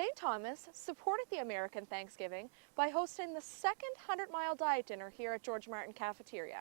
St. Thomas supported the American Thanksgiving by hosting the second 100-mile diet dinner here at George Martin Cafeteria.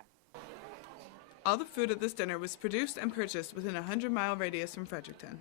All the food at this dinner was produced and purchased within a 100-mile radius from Fredericton.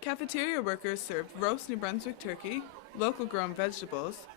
Cafeteria workers served roast New Brunswick turkey, local grown vegetables,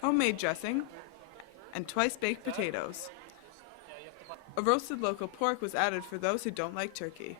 homemade dressing, and twice-baked potatoes. A roasted local pork was added for those who don't like turkey.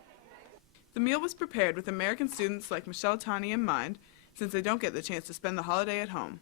The meal was prepared with American students like Michelle Tawney in mind, since they don't get the chance to spend the holiday at home.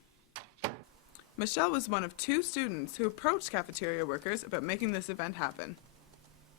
Michelle was one of 2 students who approached cafeteria workers about making this event happen.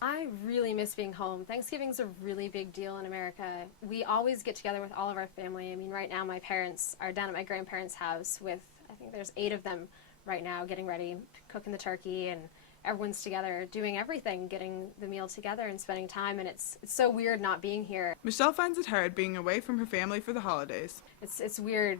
I really miss being home. Thanksgiving's a really big deal in America. We always get together with all of our family. I mean, right now my parents are down at my grandparents' house with, I think there's 8 of them right now, getting ready, cooking the turkey, and everyone's together doing everything, getting the meal together and spending time, and it's so weird not being here. Michelle finds it hard being away from her family for the holidays. It's weird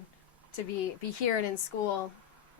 to be here and in school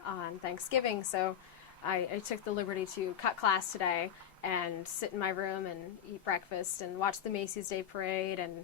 on Thanksgiving, so I took the liberty to cut class today and sit in my room and eat breakfast and watch the Macy's Day Parade and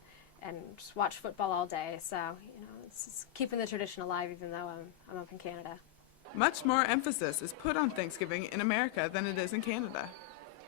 watch football all day. So, you know, it's keeping the tradition alive even though I'm up in Canada. Much more emphasis is put on Thanksgiving in America than it is in Canada.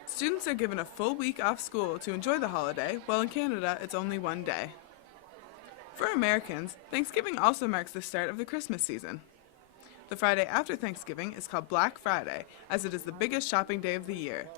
Students are given a full week off school to enjoy the holiday, while in Canada it's only 1 day. For Americans, Thanksgiving also marks the start of the Christmas season. The Friday after Thanksgiving is called Black Friday, as it is the biggest shopping day of the year.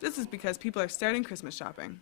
This is because people are starting Christmas shopping.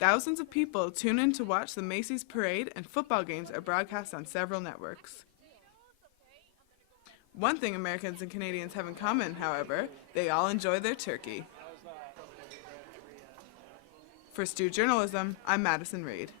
Thousands of people tune in to watch the Macy's Parade, and football games are broadcast on several networks. One thing Americans and Canadians have in common, however, they all enjoy their turkey. For Stu Journalism, I'm Madison Reed.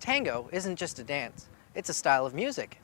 Tango isn't just a dance, it's a style of music.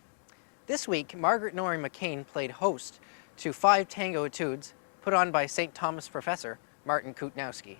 This week, Margaret Norrie McCain played host to 5 tango etudes put on by St. Thomas professor Martin Kutnowski.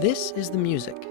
This is the music.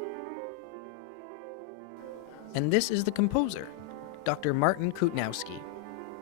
And this is the composer, Dr. Martin Kutnowski.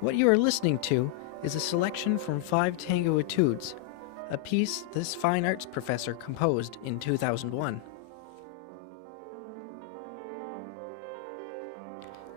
What you are listening to is a selection from 5 tango etudes, a piece this fine arts professor composed in 2001.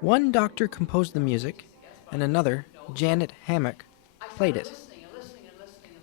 One doctor composed the music, and another, Janet Hammock, played it.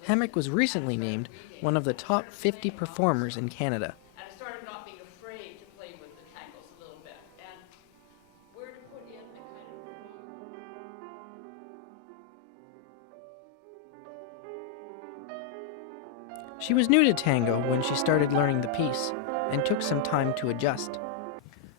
Hammock was recently named one of the top 50 performers in Canada. And I started not being afraid to play with the tangles a little bit, and where to put in the kind of... She was new to tango when she started learning the piece, and took some time to adjust.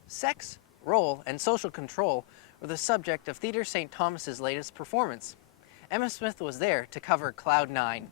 Sex, role, and social control were the subject of Theatre St. Thomas's latest performance. Emma Smith was there to cover Cloud 9.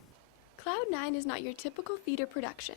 Cloud 9 is not your typical theater production.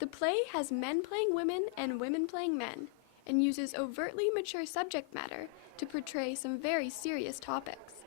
The play has men playing women and women playing men, and uses overtly mature subject matter to portray some very serious topics.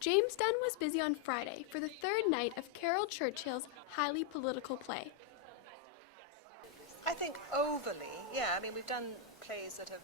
James Dunn was busy on Friday for the 3rd night of Carol Churchill's highly political play. I think overly, yeah, I mean, we've done plays that have,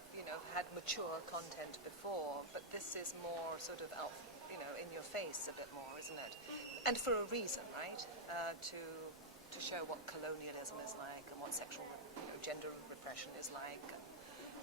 had mature content before, but this is more sort of, in your face a bit more, isn't it? And for a reason, right? To show what colonialism is like and what sexual, gender repression is like, and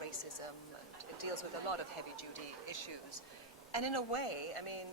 racism, and it deals with a lot of heavy-duty issues. And in a way, I mean,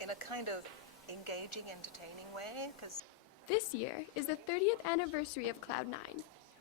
in a kind of engaging, entertaining way, because... This year is the 30th anniversary of Cloud 9,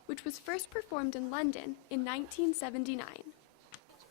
which was first performed in London in 1979.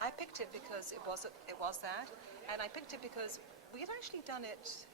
I picked it because it was that, and I picked it because we had actually done it,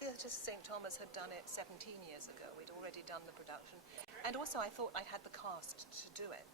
Theatre St. Thomas had done it 17 years ago. We'd already done the production. And also I thought I had the cast to do it,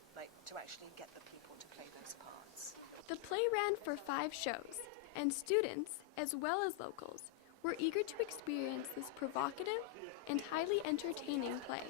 to actually get the people to play those parts. The play ran for 5 shows, and students, as well as locals, were eager to experience this provocative and highly entertaining play.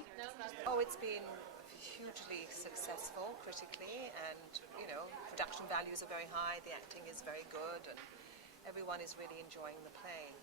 Oh, it's been hugely successful critically, and production values are very high, the acting is very good, and everyone is really enjoying the play.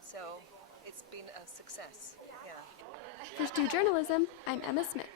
So it's been a success, yeah. For Stu Journalism, I'm Emma Smith.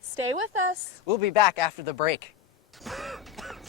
Stay with us. We'll be back after the break.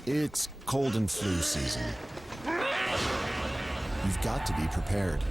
It's cold and flu season. You've got to be prepared.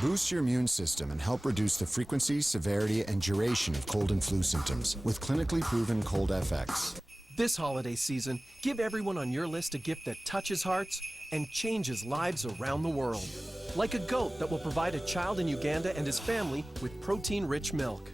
Boost your immune system and help reduce the frequency, severity, and duration of cold and flu symptoms with clinically proven Cold FX. This holiday season, give everyone on your list a gift that touches hearts and changes lives around the world. Like a goat that will provide a child in Uganda and his family with protein-rich milk.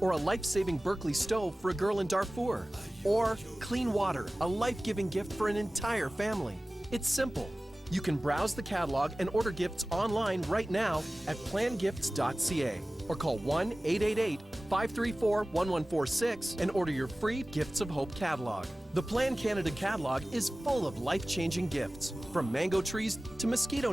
Or a life-saving Berkeley stove for a girl in Darfur. Or clean water, a life-giving gift for an entire family. It's simple. You can browse the catalog and order gifts online right now at plangifts.ca or call 1-888-534-1146 and order your free Gifts of Hope catalog. The Plan Canada catalog is full of life-changing gifts, from mango trees to mosquito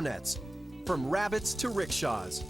nets, from rabbits to rickshaws.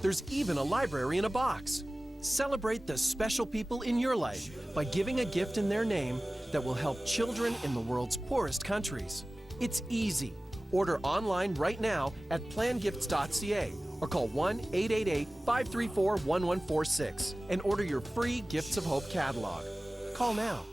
There's even a library in a box. Celebrate the special people in your life by giving a gift in their name that will help children in the world's poorest countries. It's easy. Order online right now at plangifts.ca or call 1-888-534-1146 and order your free Gifts of Hope catalog. Call now.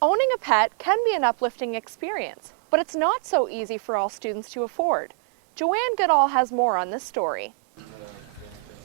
Owning a pet can be an uplifting experience, but it's not so easy for all students to afford. Joanne Goodall has more on this story.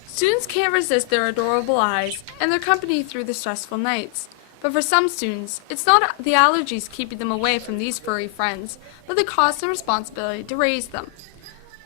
Students can't resist their adorable eyes and their company through the stressful nights. But for some students, it's not the allergies keeping them away from these furry friends, but the cost and responsibility to raise them.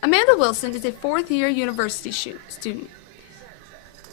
Amanda Wilson is a fourth-year university student.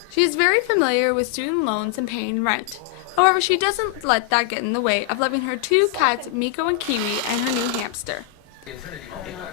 She is very familiar with student loans and paying rent. However, she doesn't let that get in the way of loving her two cats, Miko and Kiwi, and her new hamster.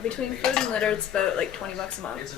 Between food and litter, it's about like $20 a month.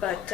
But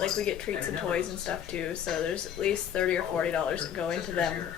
like we get treats and toys and stuff too, so there's at least $30 or $40 that go into them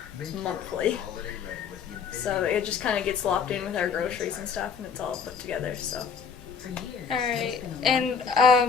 monthly. So it just kind of gets locked in with our groceries and stuff, and it's all put together. So. Alright, and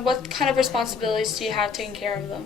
what kind of responsibilities do you have taking care of them?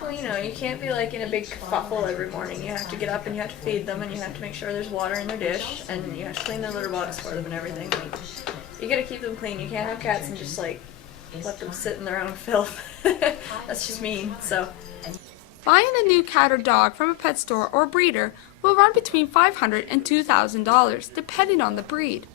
Well, you know, you can't be like in a big fuffle every morning. You have to get up and you have to feed them, and you have to make sure there's water in their dish, and you have to clean their litter box for them and everything. Like, you gotta keep them clean. You can't have cats and just like let them sit in their own filth. That's just mean. So. Buying a new cat or dog from a pet store or breeder will run between $500 and $2,000, depending on the breed.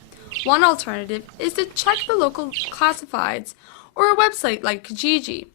One alternative is to check the local classifieds or a website like Kijiji.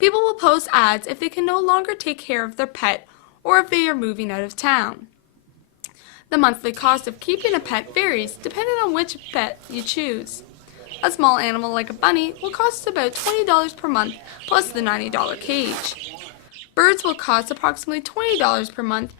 People will post ads if they can no longer take care of their pet or if they are moving out of town. The monthly cost of keeping a pet varies depending on which pet you choose. A small animal like a bunny will cost about $20 per month plus the $90 cage. Birds will cost approximately $20 per month,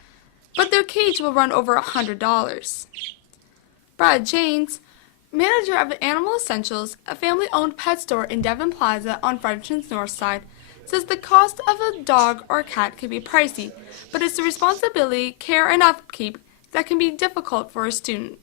but their cage will run over $100. Brad Janes, manager of Animal Essentials, a family-owned pet store in Devon Plaza on Fredericton's north side, says the cost of a dog or cat can be pricey, but it's the responsibility, care, and upkeep that can be difficult for a student.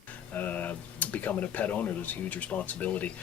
Becoming a pet owner, there's a huge responsibility,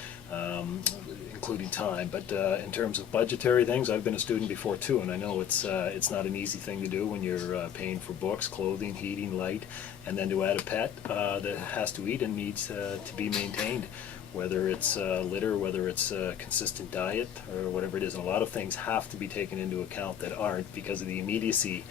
including time. But in terms of budgetary things, I've been a student before too, and I know it's not an easy thing to do when you're paying for books, clothing, heating, light, and then to add a pet that has to eat and needs to be maintained. Whether it's litter, whether it's a consistent diet, or whatever it is. And a lot of things have to be taken into account that aren't because of the immediacy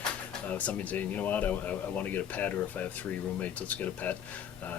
of somebody saying, you know what, I want to get a pet, or if I have 3 roommates, let's get a pet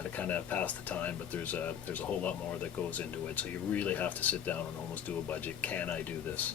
to kind of pass the time. But there's a whole lot more that goes into it. So you really have to sit down and almost do a budget. Can I do this?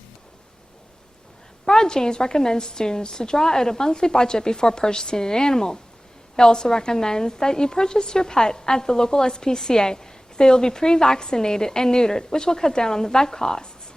Brad James recommends students to draw out a monthly budget before purchasing an animal. He also recommends that you purchase your pet at the local SPCA. They will be pre-vaccinated and neutered, which will cut down on the vet costs.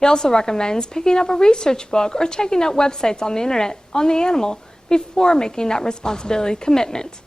He also recommends picking up a research book or checking out websites on the internet on the animal before making that responsibility commitment.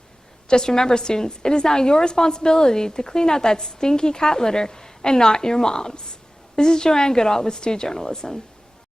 Just remember, students, it is now your responsibility to clean out that stinky cat litter and not your mom's. This is Joanne Goodall with Stu Journalism.